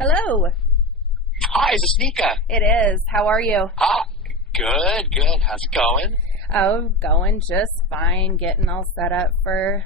Hello. Hi, is this Nika? It is. How are you? Good. How's it going? Oh, going just fine. Getting all set up for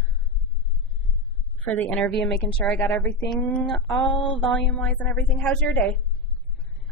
the interview, making sure I got everything all volume-wise and everything. How's your day?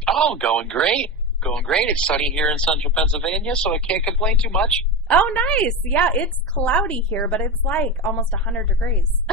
Oh, going great. It's sunny here in central Pennsylvania, so I can't complain too much. Oh, nice. Yeah, it's cloudy here, but it's like almost 100 degrees.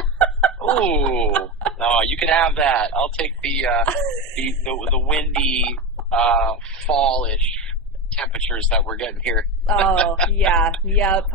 Ooh, no, you can have that. I'll take the windy, fallish temperatures that we're getting here. Oh, yeah. Yep.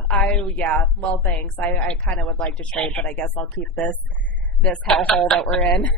Well, thanks. I kind of would like to trade, but I guess I'll keep this hellhole that we're in.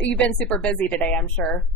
You've been super busy today, I'm sure.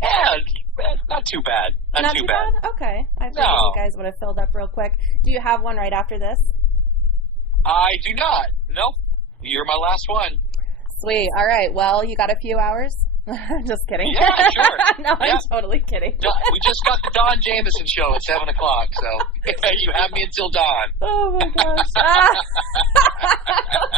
Yeah, not too bad. Not too bad? Okay. I figured you guys would have filled up real quick. Do you have one right after this? I do not. Nope. You're my last one. Sweet. All right. Well, you got a few hours? Just kidding. Yeah, sure. No, I'm totally kidding. We just got the Don Jameson show at 7 o'clock, so you have me until dawn. Oh, my gosh.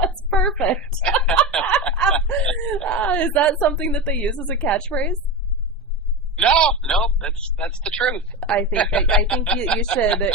That's perfect. Is that something that they use as a catchphrase? No, that's the truth. I think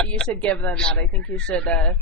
you should give them that. I think you should. That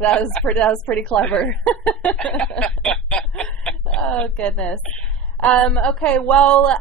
was pretty clever. Oh goodness. Okay. Well,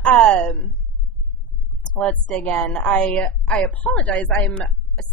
let's dig in. I apologize. I'm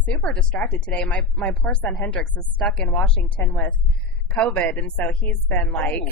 super distracted today. My poor son Hendrix is stuck in Washington with COVID, and so he's been like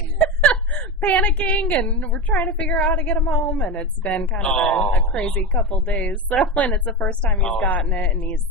panicking, and we're trying to figure out how to get him home, and it's been kind of a crazy couple days. So, and it's the first time he's gotten it, and he's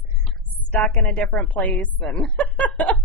stuck in a different place, and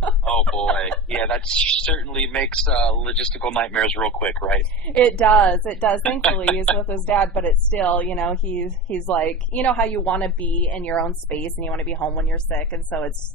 oh boy, yeah, that certainly makes logistical nightmares real quick, right? It does. Thankfully, he's with his dad, but it's still, he's like, you know how you want to be in your own space, and you want to be home when you're sick, and so it's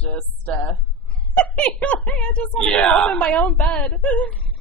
just. I just want to be home in my own bed.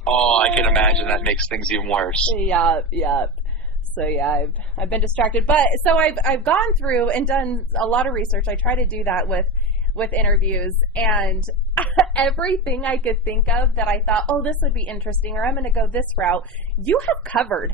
Oh, I can imagine that makes things even worse. Yeah. So I've been distracted, but so I've gone through and done a lot of research. I try to do that with interviews, and everything I could think of that I thought, oh, this would be interesting, or I'm going to go this route, you have covered.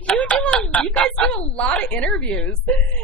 You guys do a lot of interviews,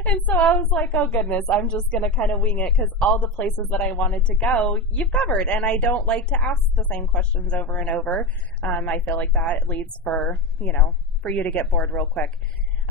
and so I was like, oh goodness, I'm just gonna kind of wing it, because all the places that I wanted to go you've covered, and I don't like to ask the same questions over and over. I feel like that leads for you to get bored real quick.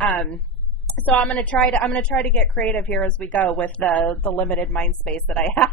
So I'm gonna try to get creative here as we go with the limited mind space that I have.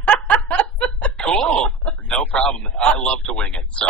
Cool, no problem. I love to wing it, so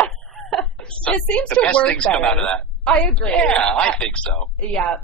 it seems the to best work things better. come out of that. I agree. Yeah, I think so. Yeah,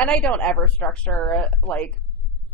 and I don't ever structure like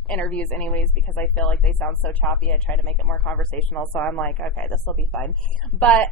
interviews anyways, because I feel like they sound so choppy. I try to make it more conversational, so I'm like, okay, this will be fun. But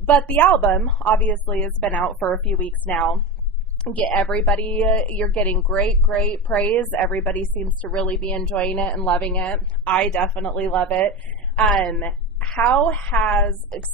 but the album obviously has been out for a few weeks now. You're getting great praise. Everybody seems to really be enjoying it and loving it. I definitely love it.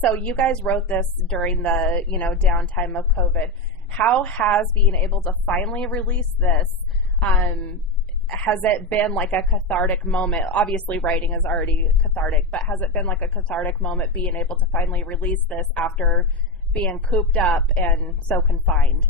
So you guys wrote this during the, downtime of COVID. How has being able to finally release this, has it been like a cathartic moment? Obviously writing is already cathartic, but has it been like a cathartic moment being able to finally release this after being cooped up and so confined?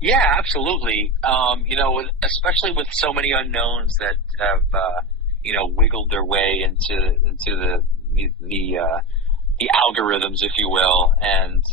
Yeah, absolutely. Especially with so many unknowns that have, wiggled their way into the algorithms, if you will, and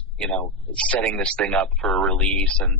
setting this thing up for a release, and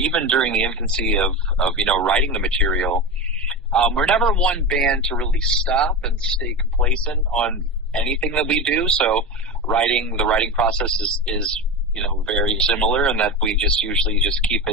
even during the infancy of writing the material, we're never one band to really stop and stay complacent on anything that we do. So the writing process is very similar, in that we just usually just keep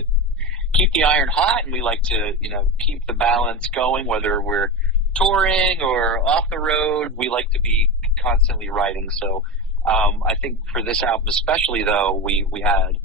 the iron hot, and we like to keep the balance going, whether we're touring or off the road. We like to be constantly writing. So I think for this album especially, though, we had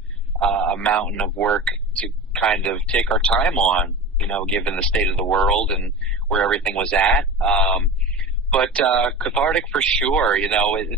a mountain of work to kind of take our time on, given the state of the world and where everything was at. But cathartic for sure.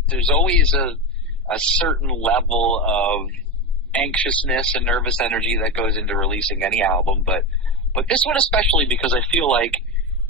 There's always a certain level of anxiousness and nervous energy that goes into releasing any album, but this one especially, because I feel like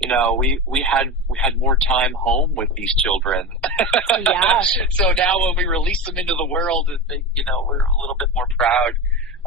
we had more time home with these children. Yeah. So now when we release them into the world, we're a little bit more proud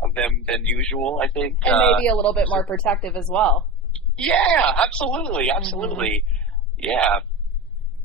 of them than usual, I think. And maybe a little bit more protective as well. Yeah, absolutely. Absolutely. Mm-hmm. Yeah.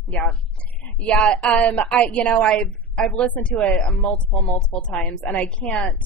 Yeah. Yeah. I've listened to it multiple times, and I can't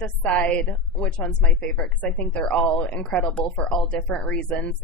decide which one's my favorite, because I think they're all incredible for all different reasons.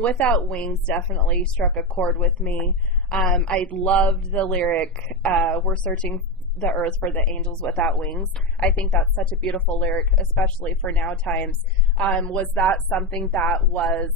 Without Wings definitely struck a chord with me. I loved the lyric, "We're searching the earth for the angels without wings." I think that's such a beautiful lyric, especially for now times. Was that something that was,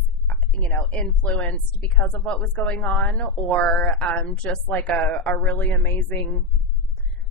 influenced because of what was going on, or just like a really amazing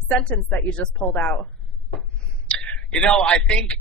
sentence that you just pulled out? I think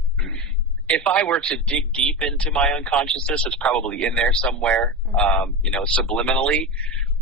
if I were to dig deep into my unconsciousness, it's probably in there somewhere, subliminally.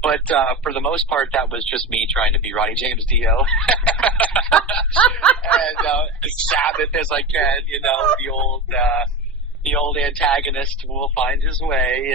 But for the most part, that was just me trying to be Ronnie James Dio and Sabbath as I can. The old antagonist will find his way.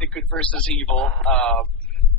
The good versus evil.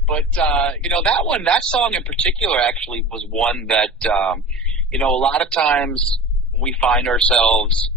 But that song in particular actually was one that a lot of times we find ourselves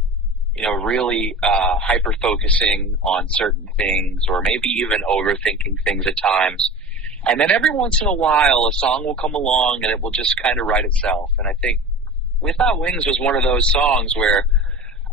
really hyper-focusing on certain things, or maybe even overthinking things at times. And then every once in a while, a song will come along and it will just kind of write itself. And I think Without Wings was one of those songs where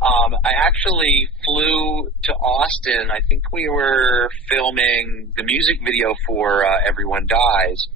I actually flew to Austin. I think we were filming the music video for Everyone Dies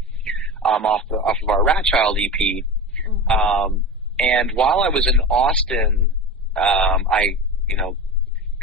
off of our Rat Child EP. Mm-hmm. And while I was in Austin, I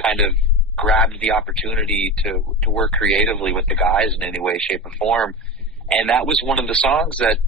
kind of grabbed the opportunity to work creatively with the guys in any way, shape, or form. And that was one of the songs that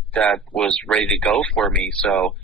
was ready to go for me. So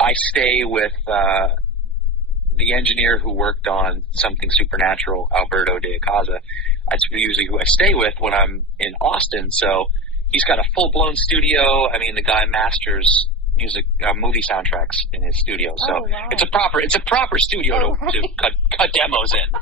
I stay with the engineer who worked on Something Supernatural, Alberto de Casa. That's usually who I stay with when I'm in Austin. So he's got a full-blown studio. I mean, the guy masters music, movie soundtracks in his studio. So wow. It's a proper studio to cut demos in.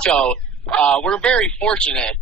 So we're very fortunate.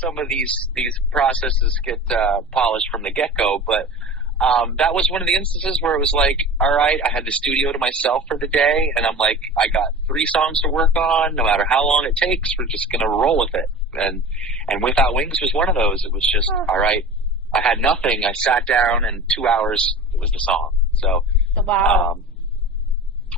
Some of these processes get polished from the get-go, but that was one of the instances where it was like, all right, I had the studio to myself for the day, and I'm like, I got 3 songs to work on. No matter how long it takes, we're just gonna roll with it. And Without Wings was one of those. It was just all right. I had nothing. I sat down, and 2 hours, it was the song. So wow.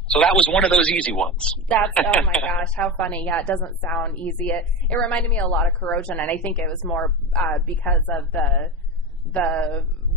So that was one of those easy ones. That's, oh my gosh, how funny. Yeah, it doesn't sound easy. It reminded me a lot of Corrosion, and I think it was more because of the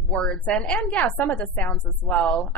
words and yeah, some of the sounds as well.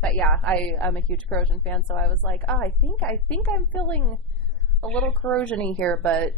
But yeah, I'm a huge Corrosion fan, so I was like, oh, I think I'm feeling a little Corrosion-y here, but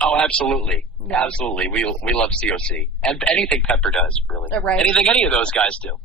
oh, absolutely. Yeah. Absolutely. We love COC. And anything Pepper does, really. Right. Anything any of those guys do.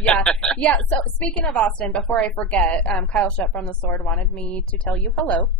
Yeah. Yeah. So speaking of Austin, before I forget, Kyle Shep from The Sword wanted me to tell you hello.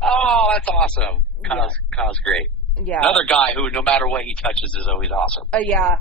Oh, that's awesome. Kyle's great. Yeah. Another guy who, no matter what he touches, is always awesome. Yeah.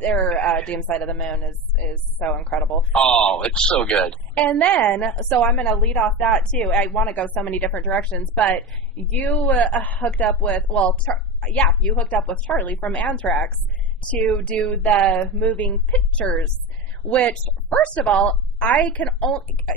Their Dim Side of the Moon is so incredible. Oh, it's so good. And then, so I'm going to lead off that too. I want to go so many different directions, but you hooked up with, you hooked up with Charlie from Anthrax to do the moving pictures, which, first of all,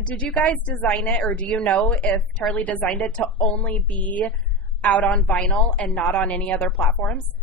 did you guys design it, or do you know if Charlie designed it to only be out on vinyl and not on any other platforms?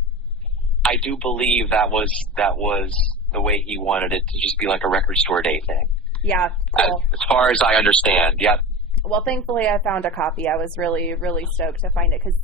I do believe that was the way he wanted it, to just be like a record store day thing. Yeah, cool. As far as I understand, yep. Well, thankfully I found a copy. I was really, really stoked to find it because,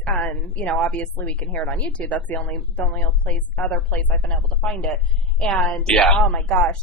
obviously we can hear it on YouTube. That's the only other place I've been able to find it. And oh my gosh,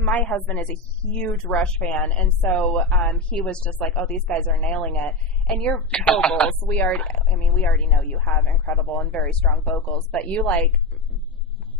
my husband is a huge Rush fan, and so he was just like, oh, these guys are nailing it. And your vocals, we already know you have incredible and very strong vocals, but you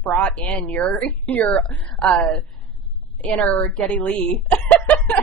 brought in your inner Geddy Lee.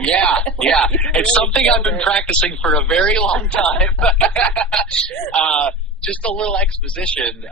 Yeah. It's something I've been practicing for a very long time. Just a little exposition.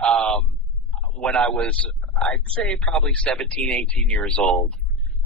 When I was, I'd say probably 17, 18 years old,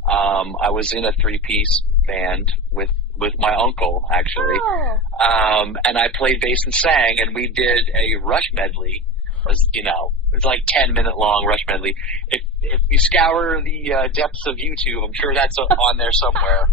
I was in a 3-piece band with with my uncle, actually. Oh. And I played bass and sang, and we did a Rush medley. It's like 10-minute long Rush medley. If you scour the depths of YouTube, I'm sure that's on there somewhere.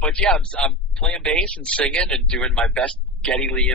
But yeah, I'm playing bass and singing and doing my best Geddy Lee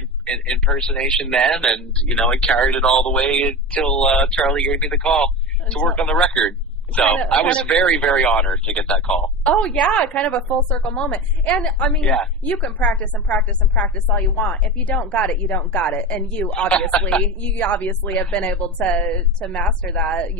impersonation then, and I carried it all the way until Charlie gave me the call to work on the record. So I was very, very honored to get that call. Oh yeah, kind of a full circle moment. And I mean, you can practice and practice and practice all you want. If you don't got it, you don't got it. And you obviously have been able to master that.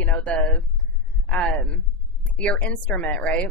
Your instrument, right?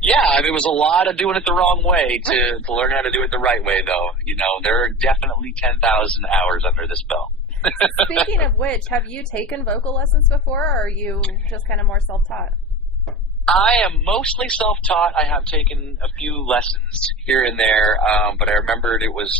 Yeah, it was a lot of doing it the wrong way to learn how to do it the right way, though. There are definitely 10,000 hours under this belt. Speaking of which, have you taken vocal lessons before, or are you just kind of more self-taught? I am mostly self-taught. I have taken a few lessons here and there, but I remembered it was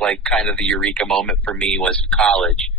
like kind of the eureka moment for me was in college.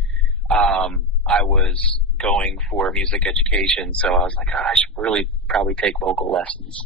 I was going for music education, so I was like, I should really probably take vocal lessons.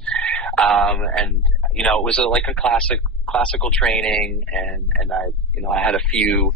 And it was like a classical training, and I had a few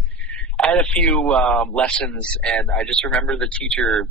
lessons, and I just remember the teacher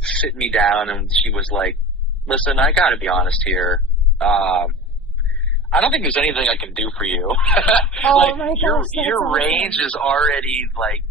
sitting me down, and she was like, "Listen, I got to be honest here. I don't think there's anything I can do for you. Oh my gosh, your range is already like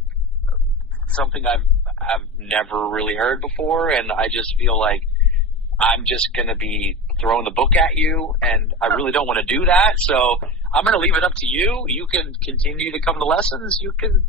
something I've never really heard before, and I just feel like I'm just going to be throwing the book at you, and I really don't want to do that. So I'm going to leave it up to you. You can continue to come to lessons. You can,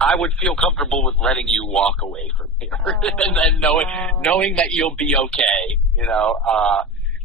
I would feel comfortable with letting you walk away from here, and then knowing that you'll be okay.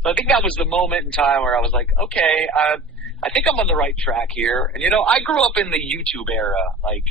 So I think that was the moment in time where I was like, okay, I think I'm on the right track here. And I grew up in the YouTube era, like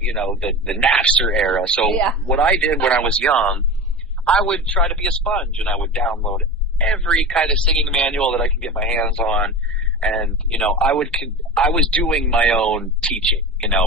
the Napster era. So what I did when I was young, I would try to be a sponge, and I would download every kind of singing manual that I could get my hands on. And, I was doing my own teaching,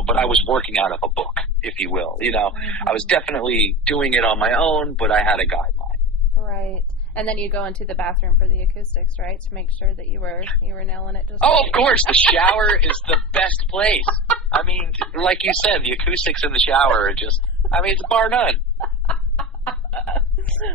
but I was working out of a book, if you will. I was definitely doing it on my own, but I had a guideline. Right. And then you go into the bathroom for the acoustics, right? To make sure that you were nailing it. Of course. The shower is the best place. I mean, like you said, the acoustics in the shower are it's bar none.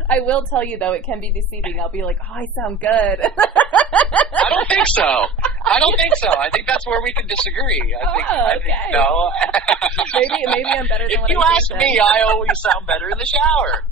I will tell you, though, it can be deceiving. I'll be like, oh, I sound good. I don't think so. I think that's where we can disagree. I think no. maybe I'm better than what I think. If you ask me, I always sound better in the shower.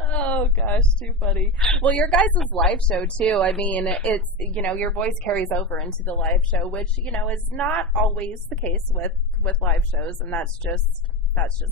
Oh, gosh, too funny. Well, your guys' live show, too, I mean, it's, your voice carries over into the live show, which, is not always the case with live shows, and that's just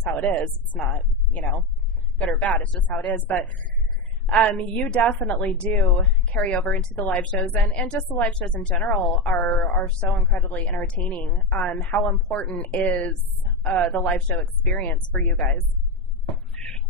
how it is. It's not, good or bad. It's just how it is. But you definitely do carry over into the live shows, and just the live shows in general are so incredibly entertaining. How important is the live show experience for you guys?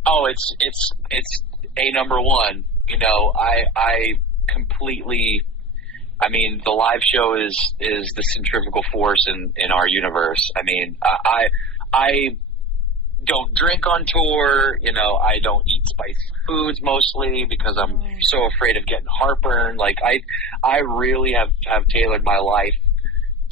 Oh, it's a number one. I completely. I mean, the live show is the centrifugal force in our universe. I mean, I don't drink on tour. I don't eat spicy foods mostly because I'm so afraid of getting heartburn. Like I really have tailored my life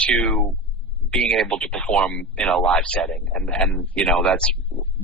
to being able to perform in a live setting, and that's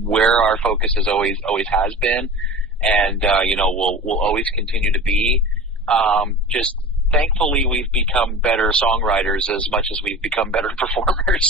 where our focus always has been, and we'll always continue to be. Just thankfully, we've become better songwriters as much as we've become better performers.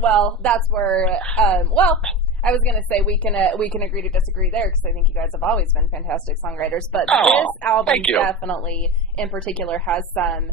Well, that's where. I was going to say we can agree to disagree there, because I think you guys have always been fantastic songwriters. But this album definitely, in particular, has some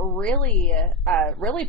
really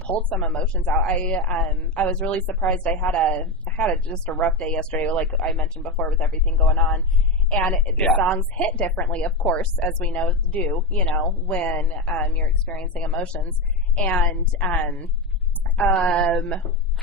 pulled some emotions out. I was really surprised. I had just a rough day yesterday, like I mentioned before, with everything going on. And the songs hit differently, of course, as we do, when you're experiencing emotions. And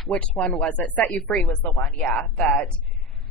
which one was it? Set You Free was the one, that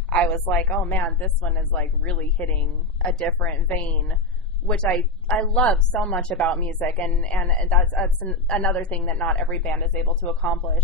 I was like, oh man, this one is like really hitting a different vein, which I love so much about music, and that's another thing that not every band is able to accomplish.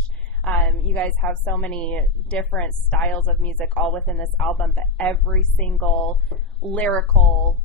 You guys have so many different styles of music all within this album, but every single lyrical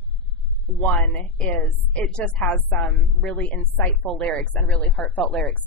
one it just has some really insightful lyrics and really heartfelt lyrics.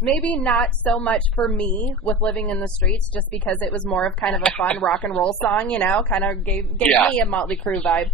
Maybe not so much for me with Living in the Streets, just because it was more of kind of a fun rock and roll song, kind of gave me a Motley Crue vibe.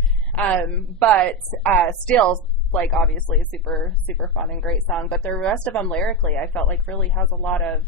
But still, like, obviously a super, super fun and great song. But the rest of them lyrically, I felt like really has a lot of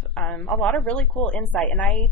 really cool insight. And I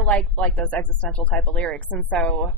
like those existential type of lyrics. And so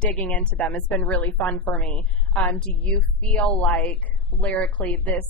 digging into them has been really fun for me. Do you feel like lyrically this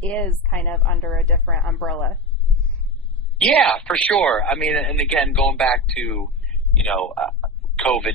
is kind of under a different umbrella? Yeah, for sure. I mean, and again, going back to, COVID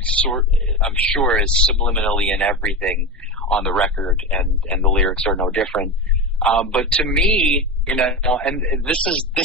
I'm sure is subliminally in everything on the record, and the lyrics are no different. But to me, and this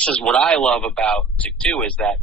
is what I love about it too, is that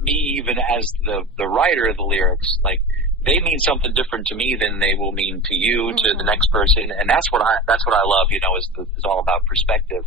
me, even as the writer of the lyrics, like, they mean something different to me than they will mean to you, to the next person, and that's what I love. Is all about perspective.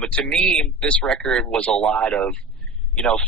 But to me, this record was a lot of,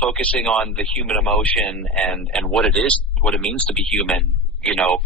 focusing on the human emotion and what it means to be human.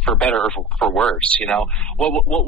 For better or for worse. What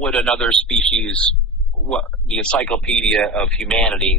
would another species, the encyclopedia of humanity,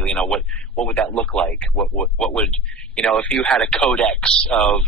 what would that look like? What would, if you had a codex of,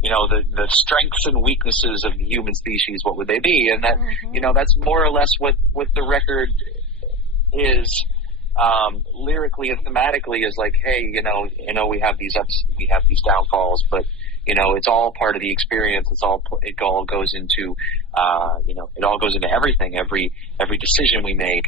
the strengths and weaknesses of the human species, what would they be? And that, that's more or less what the record is, lyrically and thematically, is like, hey, we have these ups, we have these downfalls, but, it's all part of the experience. It all goes into, it all goes into everything, every decision we make,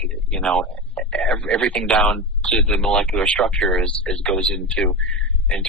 everything down to the molecular structure goes into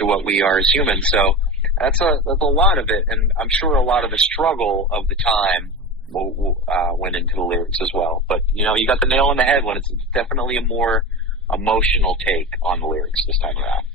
what we are as humans. So, that's a lot of it, and I'm sure a lot of the struggle of the time went into the lyrics as well. But you got the nail on the head when it's definitely a more emotional take on the lyrics this time around.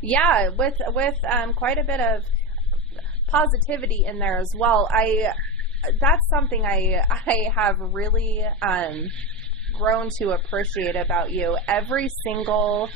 Yeah, with quite a bit of positivity in there as well. That's something I have really grown to appreciate about you. Every single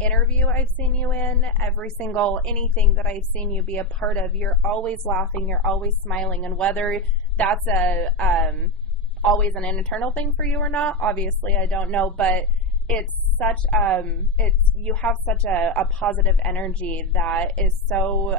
interview I've seen you in, anything that I've seen you be a part of, you're always laughing, you're always smiling, and whether that's always an internal thing for you or not, obviously I don't know, but it's such you have such a positive energy that is so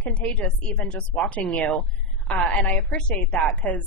contagious, even just watching you. And I appreciate that, because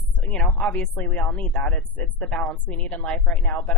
obviously we all need that. It's the balance we need in life right now. But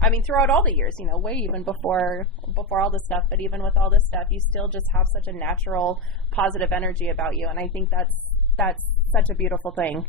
I mean, throughout all the years, way even before all this stuff, but even with all this stuff, you still just have such a natural, positive energy about you, and I think that's such a beautiful thing.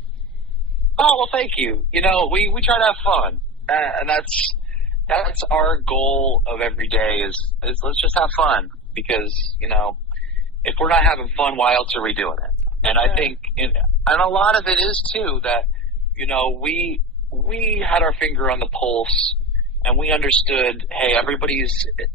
Oh, well, thank you. We try to have fun, and that's our goal of every day is let's just have fun, because if we're not having fun, why else are we doing it? And I think, and a lot of it is too that we had our finger on the pulse. And we understood, hey,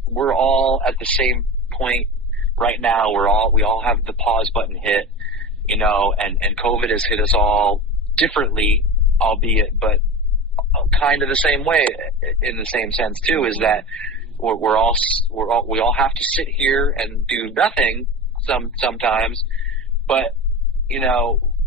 we're all at the same point right now. We all have the pause button hit, and COVID has hit us all differently, albeit, but kind of the same way, in the same sense too, is that we all have to sit here and do nothing sometimes, but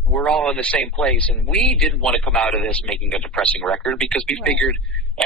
we're all in the same place, and we didn't want to come out of this making a depressing record, because we figured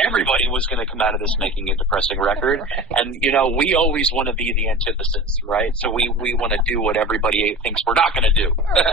everybody was going to come out of this making a depressing record. Right. And, we always want to be the antithesis, right? So we want to do what everybody thinks we're not going to do. Right.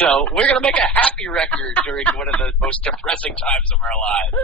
So we're going to make a happy record during one of the most depressing times of our lives.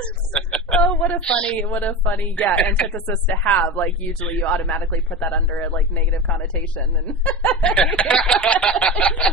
Oh, what a funny, antithesis to have. Like, usually you automatically put that under a, negative connotation. And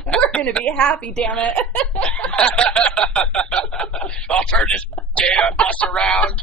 we're going to be happy, damn it. I'll turn this damn bus around.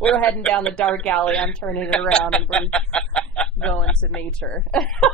We're heading down the dark alley. I'm turning it around, and we're going to nature.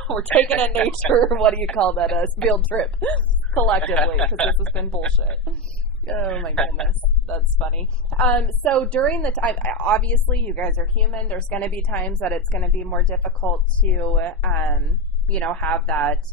We're taking a nature, what do you call that, a field trip collectively, because this has been bullshit. Oh my goodness, that's funny. So during the time, obviously you guys are human. There's going to be times that it's going to be more difficult to, have that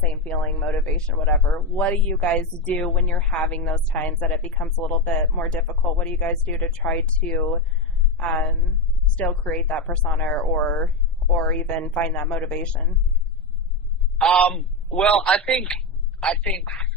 same feeling, motivation, whatever. What do you guys do when you're having those times that it becomes a little bit more difficult? What do you guys do to try to still create that persona or even find that motivation? Well, I think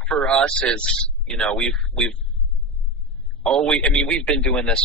for us is, we've always, we've been doing this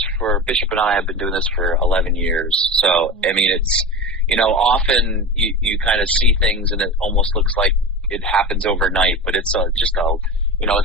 Bishop and I have been doing this for 11 years. So, it's, often you kind of see things and it almost looks like it happens overnight, but it's it's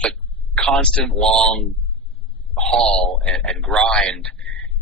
a constant long haul and grind.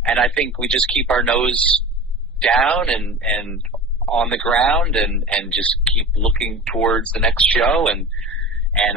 And I think we just keep our nose down and on the ground and just keep looking towards the next show. And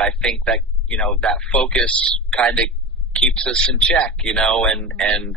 I think that, that focus kind of keeps us in check, and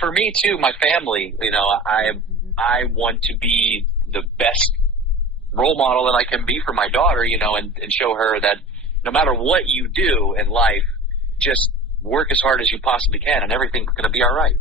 for me too, my family, I want to be the best role model that I can be for my daughter, and show her that no matter what you do in life, just work as hard as you possibly can and everything's going to be all right.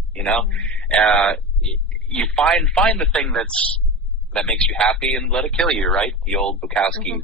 You find the thing that makes you happy and let it kill you, right? The old Bukowski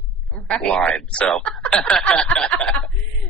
line. So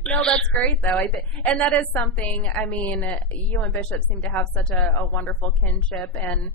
no, that's great though. And that is something, you and Bishop seem to have such a wonderful kinship, and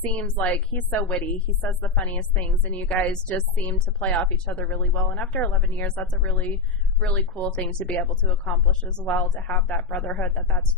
seems like he's so witty. He says the funniest things, and you guys just seem to play off each other really well. And after 11 years, that's a really, really cool thing to be able to accomplish as well, to have that brotherhood that's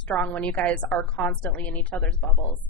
strong when you guys are constantly in each other's bubbles.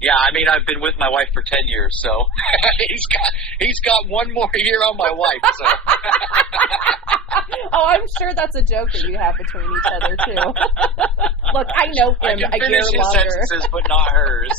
Yeah, I've been with my wife for 10 years, so he's got one more year on my wife. So. Oh, I'm sure that's a joke that you have between each other too. Look, I know him I can a year finish his longer. sentences, but not hers.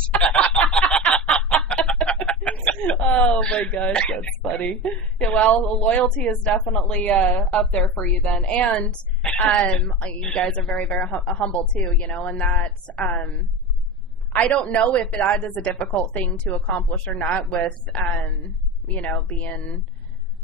Oh my gosh, that's funny. Yeah, well, loyalty is definitely up there for you then, and you guys are very, very humble too, and that. I don't know if that is a difficult thing to accomplish or not with, being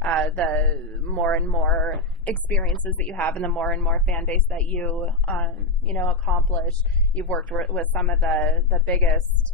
the more and more experiences that you have and the more and more fan base that you, accomplish. You've worked with some of the biggest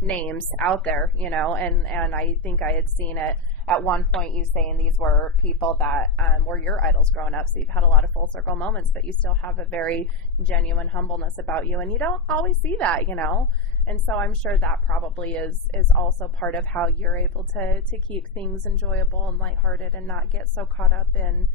names out there, and I think I had seen it at one point, you saying these were people that were your idols growing up, so you've had a lot of full circle moments, but you still have a very genuine humbleness about you, and you don't always see that, and so I'm sure that probably is also part of how you're able to keep things enjoyable and lighthearted and not get so caught up in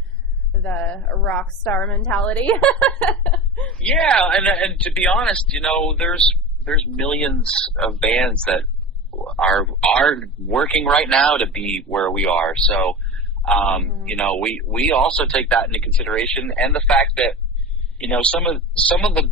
the rock star mentality. Yeah, and to be honest, there's millions of bands that are working right now to be where we are. So, we also take that into consideration, and the fact that, some of the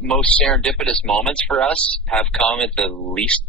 most serendipitous moments for us have come at the least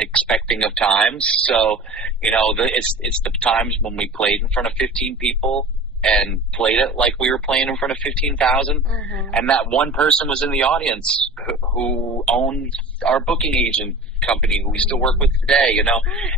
expecting of times. So, it's the times when we played in front of 15 people and played it like we were playing in front of 15,000. And that one person was in the audience who owned our booking agent company, who we still work with today.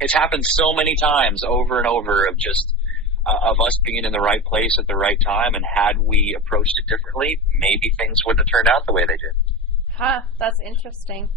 It's happened so many times over and over of just of us being in the right place at the right time, and had we approached it differently, maybe things wouldn't have turned out the way they did. That's interesting.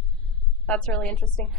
That's really interesting.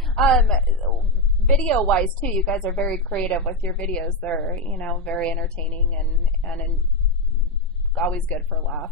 Video wise too, you guys are very creative with your videos. They're, very entertaining and always good for a laugh.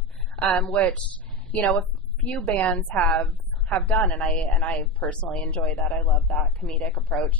Which, a few bands have done, and I personally enjoy that. I love that comedic approach.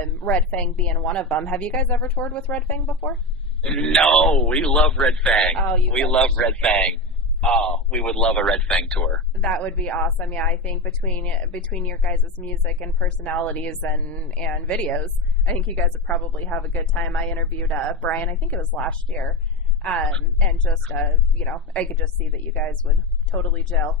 Red Fang being one of them. Have you guys ever toured with Red Fang before? No, we love Red Fang. Oh, we love Red Fang. Oh, we would love a Red Fang tour. That would be awesome. Yeah, I think between your guys' music and personalities and videos, I think you guys would probably have a good time. I interviewed Brian, I think it was last year, and just, I could just see that you guys would totally gel.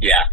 Yeah.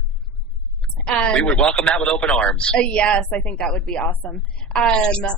We would welcome that with open arms. Yes, I think that would be awesome.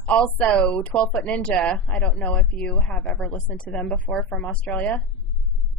Also, 12 Foot Ninja, I don't know if you have ever listened to them before, from Australia.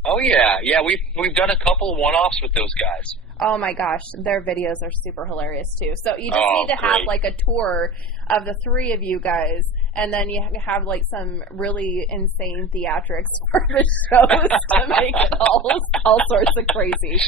Oh, yeah. We've done a couple one-offs with those guys. Oh my gosh, their videos are super hilarious too. So you just need to have like a tour of the three of you guys, and then you have like some really insane theatrics for the shows to make it all sorts of crazy.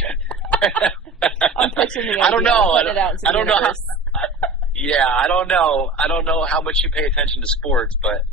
I'm pitching the idea. I don't know. Put it out into the universe. I don't know. I don't know how much you pay attention to sports, but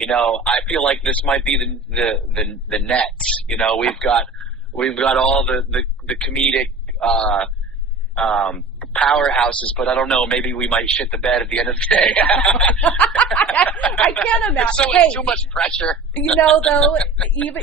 I feel like this might be the Nets. We've got all the comedic powerhouses, but I don't know, maybe we might shit the bed at the end of the day. I can't imagine. So it's too much pressure. Though,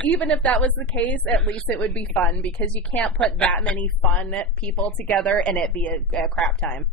even if that was the case, at least it would be fun, because you can't put that many fun people together and it be a crap time.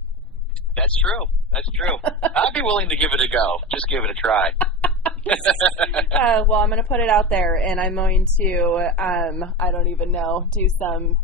That's true. I'd be willing to give it a go. Just give it a try. Well, I'm going to put it out there, and I'm going to, I don't even know, do some,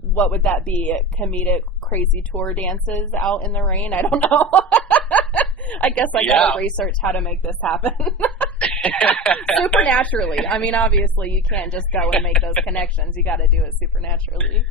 what would that be, comedic crazy tour dances out in the rain? I don't know. I guess I gotta research how to make this happen. Supernaturally. I mean, obviously you can't just go and make those connections. You gotta do it supernaturally.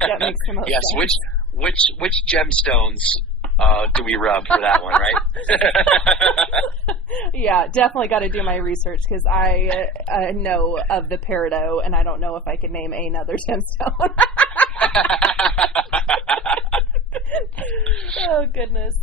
That makes the most sense. Which gemstones do we rub for that one, right? Yeah, definitely got to do my research, because I know of the peridot, and I don't know if I can name another gemstone. Oh, goodness.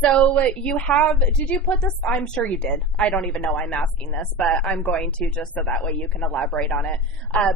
So did you put this, I'm sure you did. I don't even know I'm asking this, but I'm going to, just so that way you can elaborate on it.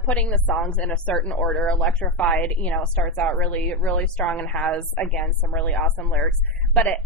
Putting the songs in a certain order. Electrified, starts out really, really strong and has, again, some really awesome lyrics. But it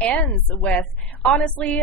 ends with, honestly,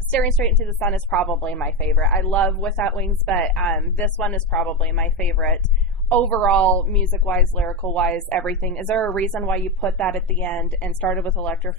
Staring Straight Into the Sun is probably my favorite. I love Without Wings, but this one is probably my favorite. Overall, music-wise, lyrical-wise, everything. Is there a reason why you put that at the end and started with Electrified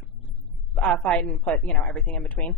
and put, everything in between?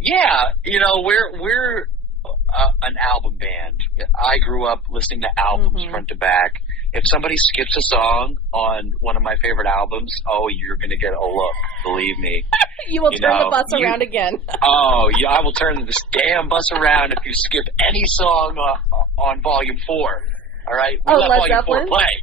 Yeah, we're an album band. I grew up listening to albums front to back. If somebody skips a song on one of my favorite albums, you're going to get a look, believe me. You will turn the bus around again. I will turn this damn bus around if you skip any song on Volume 4. All right? We let Volume Zeppelin? 4 play.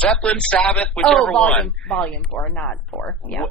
Zeppelin, Sabbath, whichever one. Volume 4, not 4. Yeah.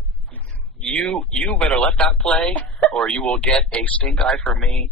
You better let that play, or you will get a stink eye from me.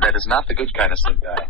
That is not the good kind of stink eye.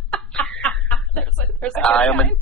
There's a good kind.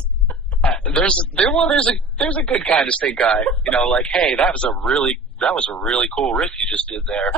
There's a good kind of stink eye. Like, hey, that was a really cool riff you just did there.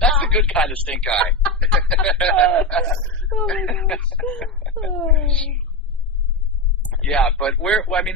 That's the good kind of stink eye. Oh my gosh. Oh. Yeah, but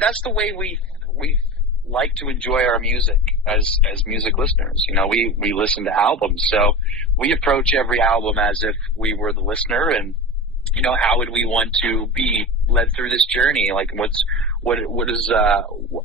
that's the way we like to enjoy our music as music listeners. We listen to albums, so we approach every album as if we were the listener, and how would we want to be led through this journey? Like,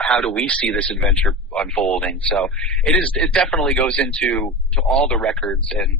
how do we see this adventure unfolding? So it definitely goes into all the records, and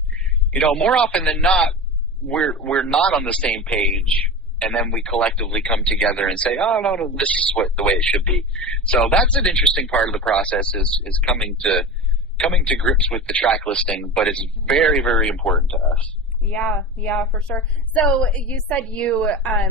more often than not, we're not on the same page, and then we collectively come together and say, oh no, this is the way it should be. So that's an interesting part of the process, is coming to grips with the track listing, but it's very, very important to us. Yeah, for sure. So you said you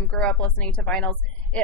grew up listening to vinyls.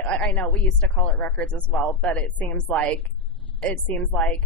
I know we used to call it records as well, but it seems like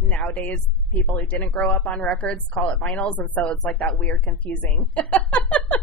nowadays people who didn't grow up on records call it vinyls, and so it's like that weird, confusing.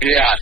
Yeah.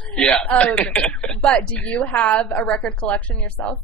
But do you have a record collection yourself?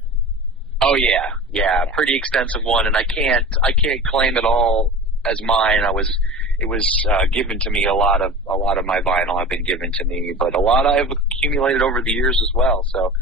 Oh yeah, pretty extensive one, and I can't claim it all as mine. It was given to me. A lot of my vinyl have been given to me, but a lot I've accumulated over the years as well. So,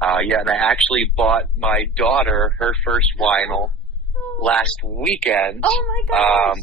and I actually bought my daughter her first vinyl last weekend. Oh my gosh!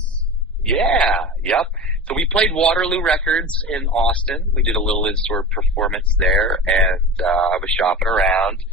Yep. So we played Waterloo Records in Austin. We did a little in-store performance there, and I was shopping around,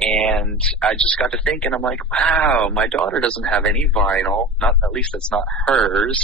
and I just got to thinking, I'm like, wow, my daughter doesn't have any vinyl. At least that's not hers.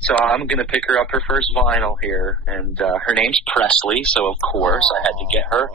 So I'm going to pick her up her first vinyl here, and her name's Presley, so of course I had to get her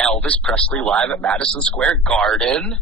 Elvis Presley live at Madison Square Garden.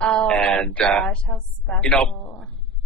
Oh, and, my gosh, how special.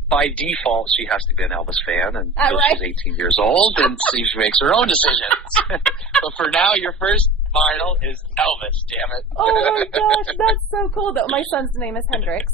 By default, she has to be an Elvis fan until she's 18 years old, and she makes her own decisions. But for now, your first vinyl is Elvis, damn it. Oh my gosh, that's so cool. My son's name is Hendrix.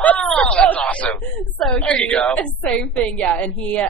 Oh, that's awesome. So there you go. Same thing, yeah. And he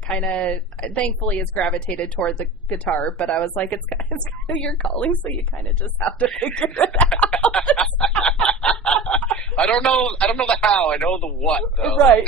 kind of, thankfully, has gravitated toward the guitar. But I was like, it's kind of your calling, so you kind of just have to figure it out. I don't know the how. I know the what, though. Right,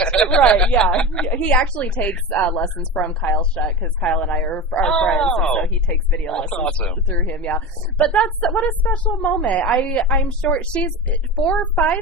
yeah. He actually takes lessons from Kyle Shutt because Kyle and I are friends, and so he takes video lessons through him. Yeah, but what a special moment. I'm sure she's 4 or 5.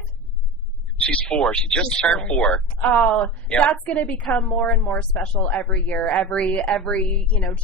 She's 4. She just turned 4. Oh, yep. That's going to become more and more special every year. Every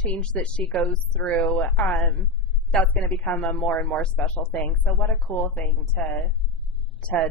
change that she goes through, that's going to become a more and more special thing. So what a cool thing to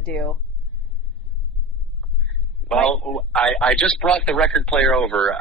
do. Well, I just brought the record player over.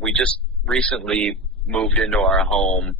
We just recently moved into our home.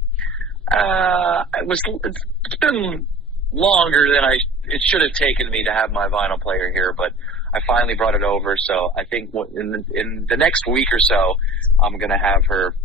It's been longer than it should have taken me to have my vinyl player here, but I finally brought it over. So I think in the next week or so, I'm going to have her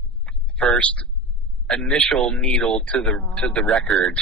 first initial needle to the record,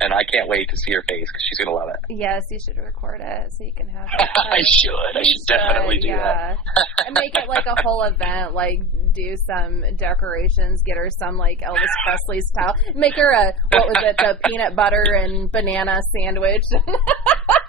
and I can't wait to see her face because she's going to love it. Yes, you should record it so you can have it. I should definitely do that. And make it like a whole event, like do some decorations, get her some like Elvis Presley style. Make her the peanut butter and banana sandwich.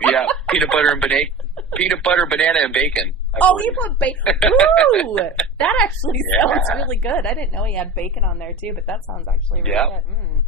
Yeah, peanut butter, banana, and bacon. You put bacon. Ooh, that actually sounds really good. I didn't know he had bacon on there too, but that sounds actually really good.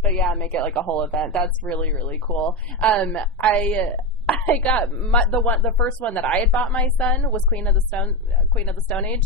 But yeah, make it like a whole event. That's really, really cool. I got the first one that I had bought my son was Queen of the Stone Age.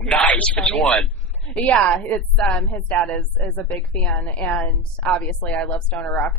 Nice. Which one? Yeah, it's his dad is a big fan, and obviously I love stoner rock.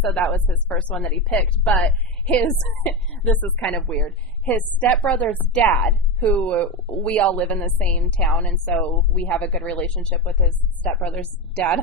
So that was his first one that he picked. But this is kind of weird. His stepbrother's dad, who we all live in the same town, and so we have a good relationship with his stepbrother's dad.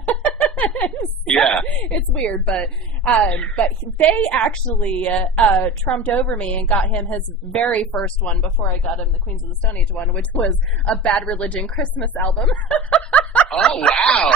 Yeah, it's weird, but they actually trumped over me and got him his very first one before I got him the Queens of the Stone Age one, which was a Bad Religion Christmas album. Oh wow!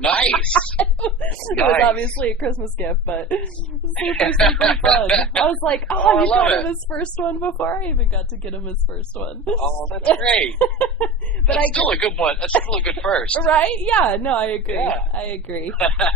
Nice. It was obviously a Christmas gift, but super, super fun. I was like, you got him his first one before I even got to get him his first one. Oh, that's great. But that's still a good one. That's still a good first. Right? Yeah, no, I agree. Yeah. I agree.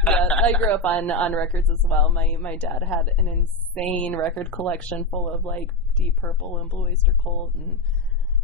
Yeah, I grew up on records as well. My dad had an insane record collection full of like Deep Purple and Blue Oyster Cult and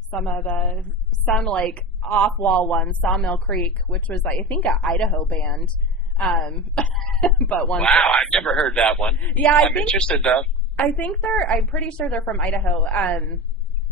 some like off-wall ones, Sawmill Creek, which was I think an Idaho band. But one. Wow, I've never heard that one. Yeah, I'm interested though. I'm pretty sure they're from Idaho.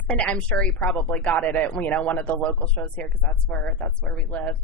And I'm sure he probably got it at one of the local shows here because that's where we live.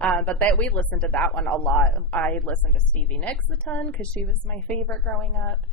But we listened to that one a lot. I listened to Stevie Nicks a ton because she was my favorite growing up.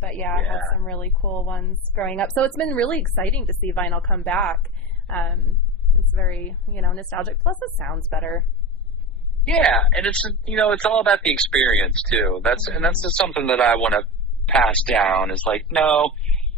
But yeah, I had some really cool ones growing up. So it's been really exciting to see vinyl come back. It's very, nostalgic. Plus it sounds better. Yeah, and it's all about the experience too. That's just something that I want to pass down. Is like, no,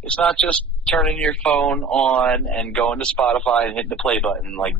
it's not just turning your phone on and going to Spotify and hitting the play button. Like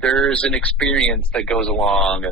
there's an experience that goes along.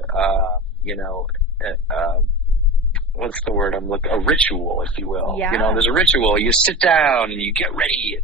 What's the word I'm looking? A ritual, if you will. Yeah. There's a ritual. You sit down and you get ready.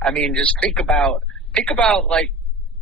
I mean, just think about like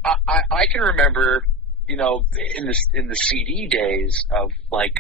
I can remember, in the CD days of like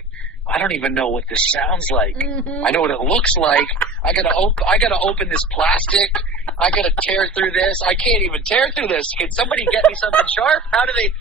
I don't even know what this sounds like. Mm-hmm. I know what it looks like. I gotta open this plastic. I gotta tear through this. I can't even tear through this. Can somebody get me something sharp? How do they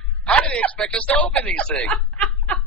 expect us to open these things?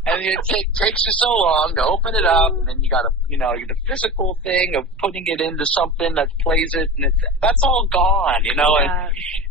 And it takes you so long to open it up, and then you got the physical thing of putting it into something that plays it, and that's all gone,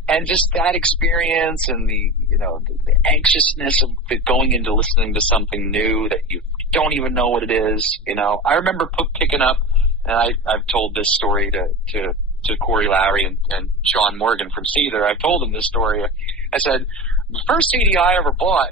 and just that experience and the anxiousness of going into listening to something new that you don't even know what it is. I remember picking up, and I've told this story to Corey Lowry and Sean Morgan from Seether. I've told them this story. I said the first CD I ever bought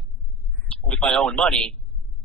with my own money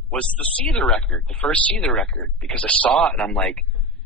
was the Seether record, the first Seether record, because I saw it and I'm like,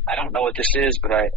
I don't know what this is, but I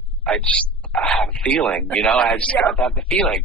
have a feeling, I just got the feeling.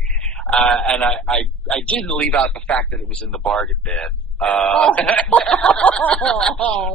And I didn't leave out the fact that it was in the bargain bin. I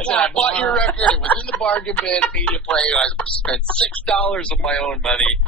said, I bought your record, it was in the bargain bin, media player, I spent $6 of my own money.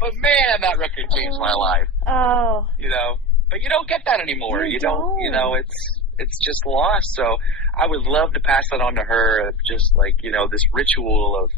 But man, that record changed my life. Oh. But you don't get that anymore. You don't. it's just lost. So I would love to pass that on to her, just like, this ritual of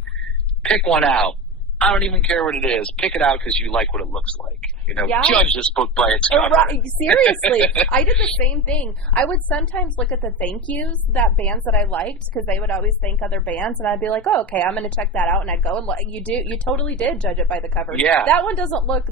pick one out. I don't even care what it is. Pick it out because you like what it looks like. Yeah. Judge this book by its cover. Right. Seriously. I did the same thing. I would sometimes look at the thank yous that bands that I liked, because they would always thank other bands, and I'd be like, oh, okay, I'm going to check that out. And I'd go and look. You totally did judge it by the cover. Yeah. That one doesn't look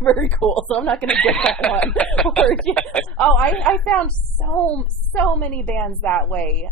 very cool, so I'm not going to get that one. I found so many bands that way,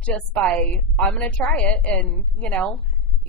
just by, I'm going to try it, and,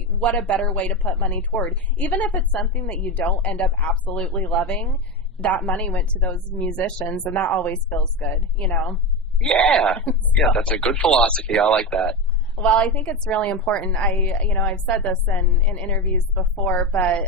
what a better way to put money toward. Even if it's something that you don't end up absolutely loving, that money went to those musicians, and that always feels good, Yeah. So, yeah, that's a good philosophy. I like that. Well, I think it's really important. I've said this in interviews before, but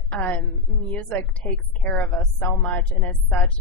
music takes care of us so much, and is such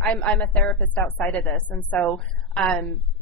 I'm a therapist outside of this, and so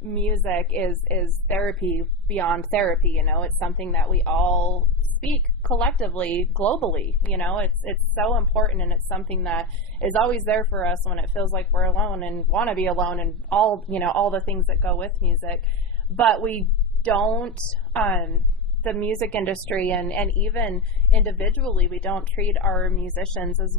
music is therapy beyond therapy. It's something that we all speak collectively, globally. It's so important, and it's something that is always there for us when it feels like we're alone and want to be alone, and all the things that go with music. But we don't, the music industry and even individually, we don't treat our musicians as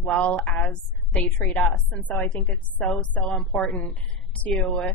well as they treat us. And so I think it's so important to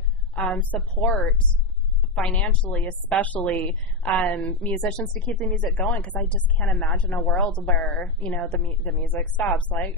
support financially, especially musicians, to keep the music going, because I just can't imagine a world where the music stops, like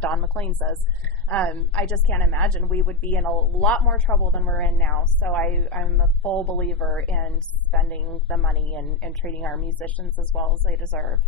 Don McLean says. I just can't imagine. We would be in a lot more trouble than we're in now. So I'm a full believer in spending the money and treating our musicians as well as they deserve.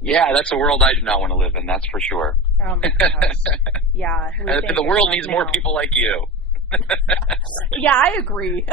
Yeah, that's a world I do not want to live in, that's for sure. Oh my gosh. Yeah. The world needs more people like you. Yeah, I agree.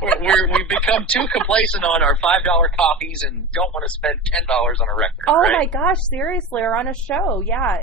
We've become too complacent on our $5 coffees and don't want to spend $10 on a record. Oh right? my gosh, seriously, or on a show. Yeah,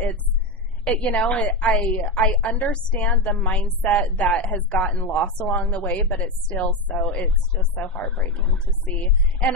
I understand the mindset that has gotten lost along the way, but it's just so heartbreaking to see. And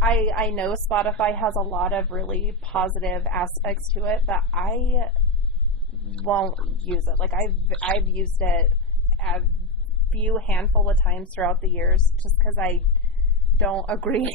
I know Spotify has a lot of really positive aspects to it, but I won't use it. Like I've used it a few handful of times throughout the years, just because I don't agree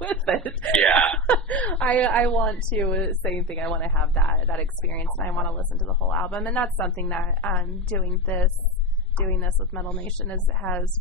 with it. Yeah. I want to, same thing. I want to have that experience, and I want to listen to the whole album. And that's something that doing this with Metal Nation has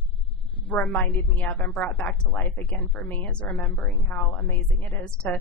reminded me of and brought back to life again for me, is remembering how amazing it is to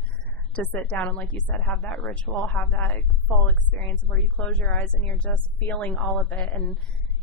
sit down and, like you said, have that ritual, have that full experience where you close your eyes and you're just feeling all of it, and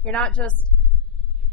you're not just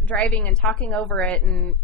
driving and talking over it and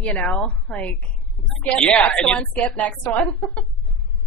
skip next one.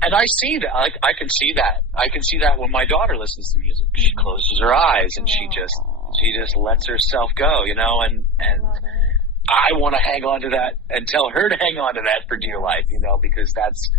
And I see that. I can see that. I can see that when my daughter listens to music. She closes her eyes and she just lets herself go, and I want to hang on to that and tell her to hang on to that for dear life, because that's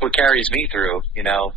what carries me through,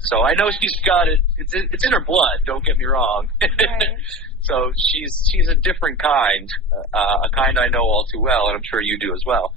So I know she's got it. It's in her blood. Don't get me wrong. Right. So she's a different kind, a kind I know all too well, and I'm sure you do as well.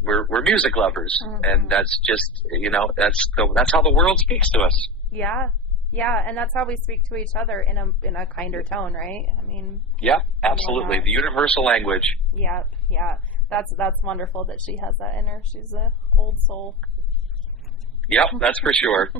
We're music lovers, and that's just that's how the world speaks to us. Yeah, and that's how we speak to each other in a kinder tone, right? I mean. Yeah, absolutely, the universal language. Yeah. That's wonderful that she has that in her. She's a old soul. Yep, that's for sure.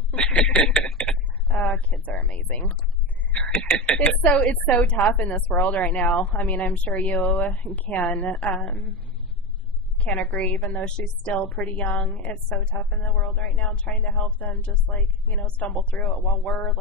Kids are amazing. It's so tough in this world right now. I mean, I'm sure you can agree, even though she's still pretty young. It's so tough in the world right now, trying to help them just stumble through it while we're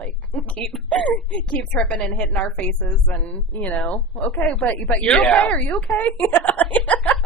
keep tripping and hitting our faces and okay, but you're okay. Are you okay?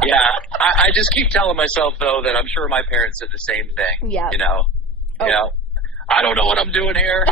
Yeah, I just keep telling myself though that I'm sure my parents did the same thing. Yeah. I don't know what I'm doing here.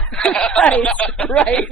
Right.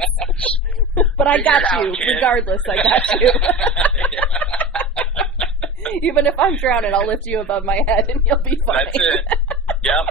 But I got you, regardless. I got you. Even if I'm drowning, I'll lift you above my head and you'll be fine. That's it. Yep.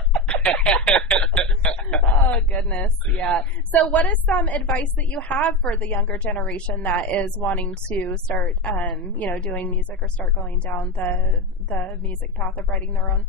Oh, goodness. Yeah. So what is some advice that you have for the younger generation that is wanting to start, doing music or start going down the music path of writing their own?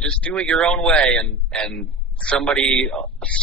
Just do it your own way, and somebody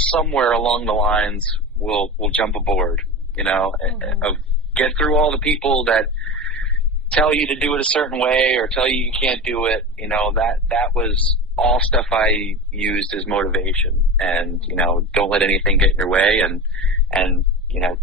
somewhere along the lines will jump aboard. you know, of get through all the people that tell you to do it a certain way or tell you can't do it. You know, that was all stuff I used as motivation. And, you know, don't let anything get in your way, and you know,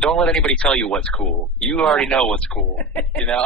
don't let anybody tell you what's cool. You already know what's cool, you know.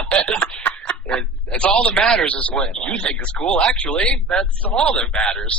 It's all that matters is what you think is cool. Actually, that's all that matters.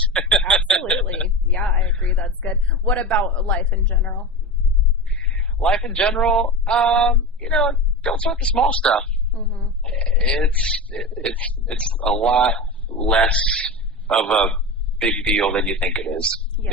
Absolutely. Yeah, I agree. That's good. What about life in general? Life in general, you know, don't sweat the small stuff. Mm-hmm. It's a lot less of a big deal than you think it is. Yeah.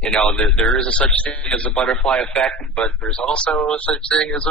You know, there is a such thing as a butterfly effect, but there's also a such thing as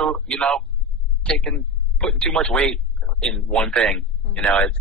putting too much weight in one thing. Mm-hmm. You know, it's,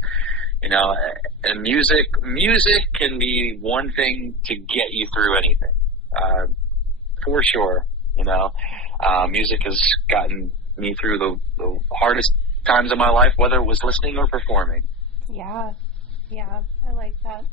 you know, and music can be one thing to get you through anything, for sure. You know, music has gotten me through the hardest times of my life, whether it was listening or performing. Yeah, I like that.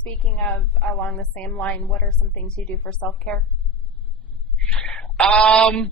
Speaking of along the same line, what are some things you do for self-care? I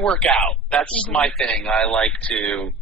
work out. That's my thing. I like to,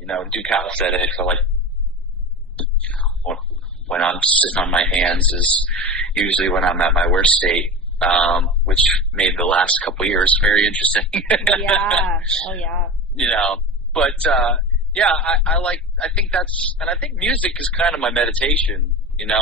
you know, do calisthenics. I like when I'm sitting on my hands is usually when I'm at my worst state, which made the last couple of years very interesting. Yeah. Oh yeah. You know, but yeah, I think music is kind of my meditation. You know,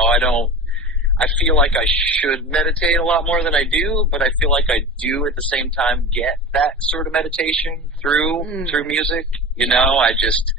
I feel like I should meditate a lot more than I do, but I feel like I do at the same time get that sort of meditation through music. You know, I just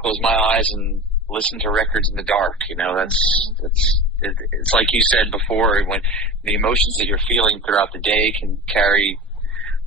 close my eyes and listen to records in the dark. You know, it's like you said before, when the emotions that you're feeling throughout the day can carry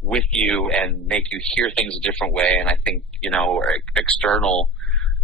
with you and make you hear things a different way. And I think, you know, external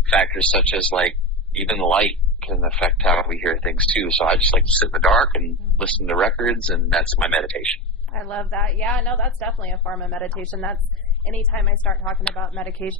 factors such as like even light can affect how we hear things too. So I just like to sit in the dark and listen to records, and that's my meditation. I love that. Yeah, no, that's definitely a form of meditation. That's anytime I start talking about medication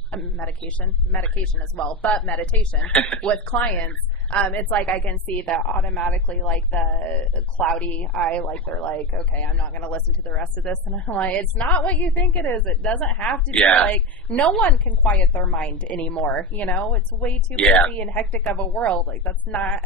as well, but meditation with clients, it's like I can see that automatically, like the cloudy eye, like they're like, okay, I'm not going to listen to the rest of this. And I'm like, it's not what you think it is. It doesn't have to be like, no one can quiet their mind anymore. You know, it's way too busy and hectic of a world. Like that's not,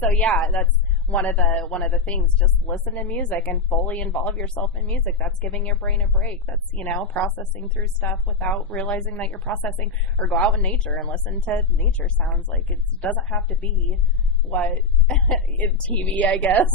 so yeah, that's one of the things. Just listen to music and fully involve yourself in music. That's giving your brain a break. That's, you know, processing through stuff without realizing that you're processing. Or go out in nature and listen to nature sounds. Like it doesn't have to be what TV, I guess.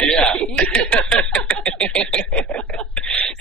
Yeah.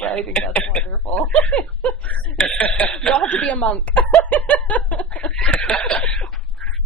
So I think that's wonderful. You don't have to be a monk.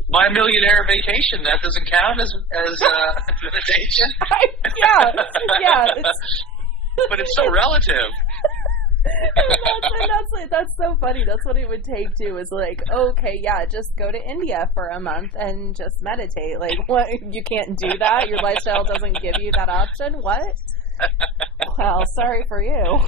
My millionaire vacation, that doesn't count as meditation. Yeah. But it's so relative. That's so funny. That's what it would take too. Is like, okay, yeah, just go to India for a month and just meditate. Like, what? You can't do that? Your lifestyle doesn't give you that option? What? Well, sorry for you.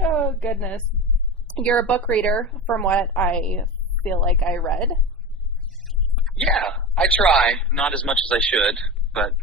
Oh goodness. You're a book reader, from what I feel like I read. Yeah, I try. Not as much as I should, but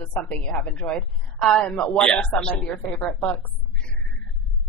it's something you have enjoyed. What are some of your favorite books?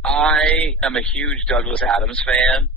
I am a huge Douglas Adams fan.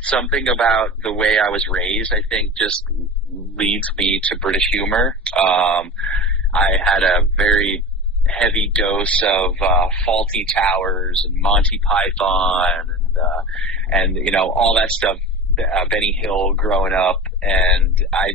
Something about the way I was raised, I think, just leads me to British humor. I had a very heavy dose of Faulty Towers and Monty Python and you know, all that stuff, Benny Hill growing up, and I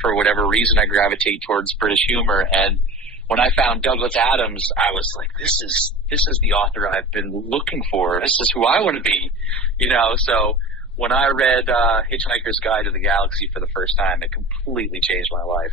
for whatever reason I gravitate towards British humor. And when I found Douglas Adams, I was like, this is the author I've been looking for. This is who I want to be, you know. So when I read Hitchhiker's Guide to the Galaxy for the first time, it completely changed my life.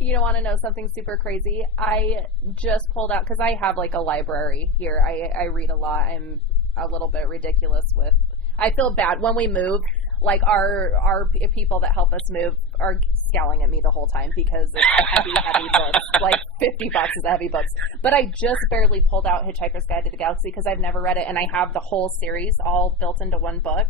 You don't want to know something super crazy? I just pulled out, because I have like a library here. I read a lot. I'm a little bit ridiculous with, I feel bad when we move. Like our people that help us move are scowling at me the whole time because it's heavy books, like 50 boxes of heavy books. But I just barely pulled out Hitchhiker's Guide to the Galaxy because I've never read it, and I have the whole series all built into one book.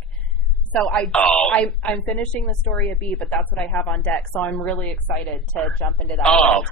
So Oh. I'm finishing the story of B, but that's what I have on deck. So I'm really excited to jump into that. Oh. world.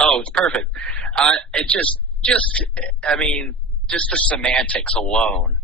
Oh, it's perfect. It I mean, just the semantics alone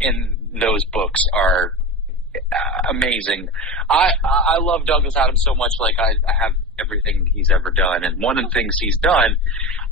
in those books are amazing. I love Douglas Adams so much. Like I have everything he's ever done, and one of the things he's done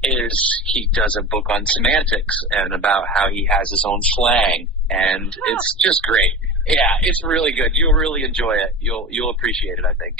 is he does a book on semantics and about how he has his own slang, and it's just great. Yeah, it's really good. You'll really enjoy it. You'll appreciate it, I think.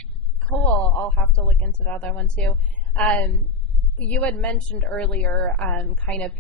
Cool. I'll have to look into the other one too. You had mentioned earlier, kind of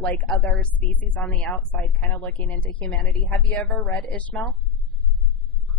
like other species on the outside, kind of looking into humanity. Have you ever read Ishmael?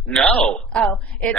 No. Oh, it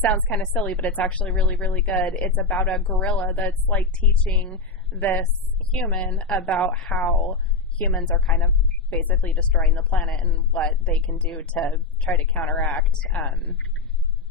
sounds kind of silly, but it's actually really, really good. It's about a gorilla that's like teaching this human about how humans are kind of basically destroying the planet and what they can do to try to counteract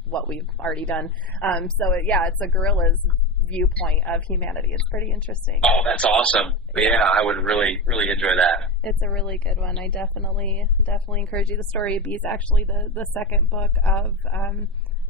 what we've already done. It's a gorilla's viewpoint of humanity. It's pretty interesting. Oh, that's awesome. Yeah, I would really, really enjoy that. It's a really good one. I definitely encourage you. The Story of Bees, actually the second book of,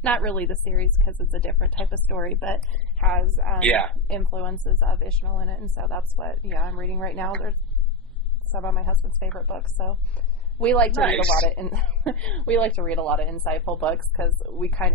not really the series because it's a different type of story, but has influences of Ishmael in it. And so that's what, I'm reading right now. There's some of my husband's favorite books. So we like to read a lot of insightful books because we kind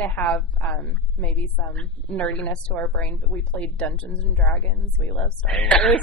of have maybe some nerdiness to our brain. But we played Dungeons and Dragons. We love Star Wars.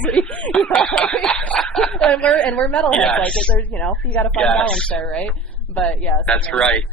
and we're metalheads. Yes. Like there's you got to find balance there, right? But yes, that's right.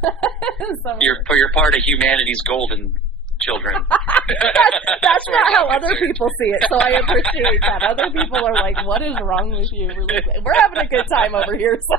You're part of humanity's golden children. that's not how other people see it, so I appreciate that. Other people are like, what is wrong with you? We're having a good time over here, so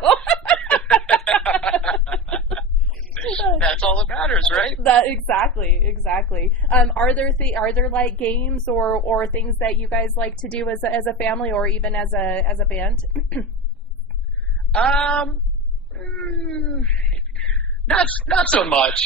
that's all that matters, right? That exactly. Are there like games or things that you guys like to do as a family or even as a band? Not so much.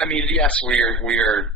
I mean, yes, we're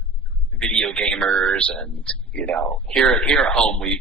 video gamers, and here at home we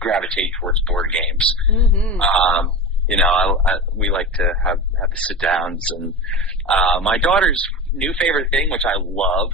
gravitate towards board games. Mm-hmm. We like to have the sit downs, and my daughter's new favorite thing, which I love,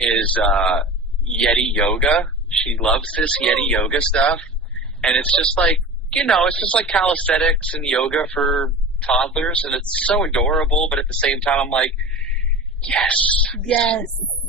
is Yeti yoga. She loves this Yeti yoga stuff, and it's just like it's just like calisthenics and yoga for toddlers, and it's so adorable. But at the same time, I'm like, yes,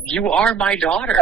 you are my daughter.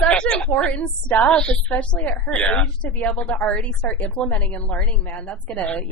Such important stuff, especially at her age, to be able to already start implementing and learning. Man, that's gonna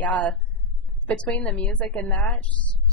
between the music and that,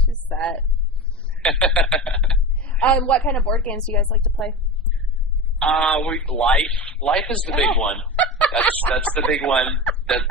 she's set. What kind of board games do you guys like to play? Life is the big one. That's the big one that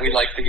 we like to,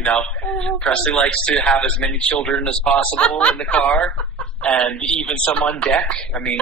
Presley likes to have as many children as possible in the car, and even some on deck. I mean,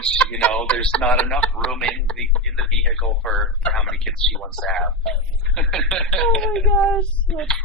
there's not enough room in the vehicle for how many kids she wants to have. Oh my gosh, that's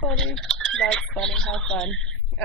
funny. How fun.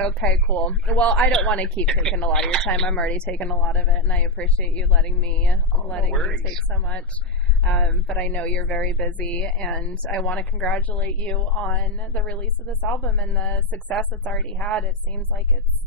Okay, cool. Well, I don't want to keep taking a lot of your time. I'm already taking a lot of it, and I appreciate you letting me take so much. But I know you're very busy, and I want to congratulate you on the release of this album and the success it's already had. It seems like it's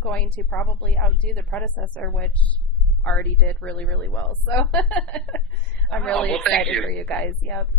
going to probably outdo the predecessor, which already did really, really well. So I'm really excited for you guys. Yep.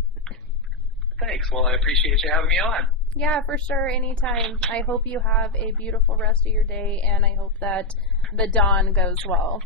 Thanks. Well, I appreciate you having me on. Yeah, for sure. Anytime. I hope you have a beautiful rest of your day, and I hope that the dawn goes well.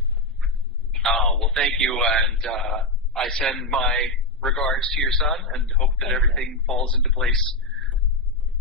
Oh, well, thank you, and I send my regards to your son and hope that everything falls into place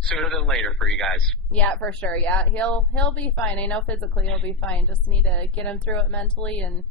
sooner than later for you guys. Yeah, for sure. Yeah, he'll be fine. I know physically he'll be fine. Just need to get him through it mentally and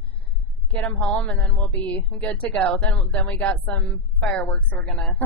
get him home, and then we'll be good to go. Then we got some fireworks we're gonna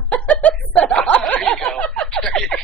set off. There you go.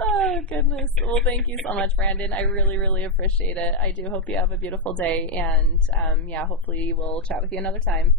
Oh, goodness. Well, thank you so much, Brandon. I really, really appreciate it. I do hope you have a beautiful day, and hopefully we'll chat with you another time.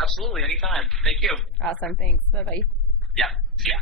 Absolutely, anytime. Thank you. Awesome. Thanks. Bye-bye. Yeah. See ya.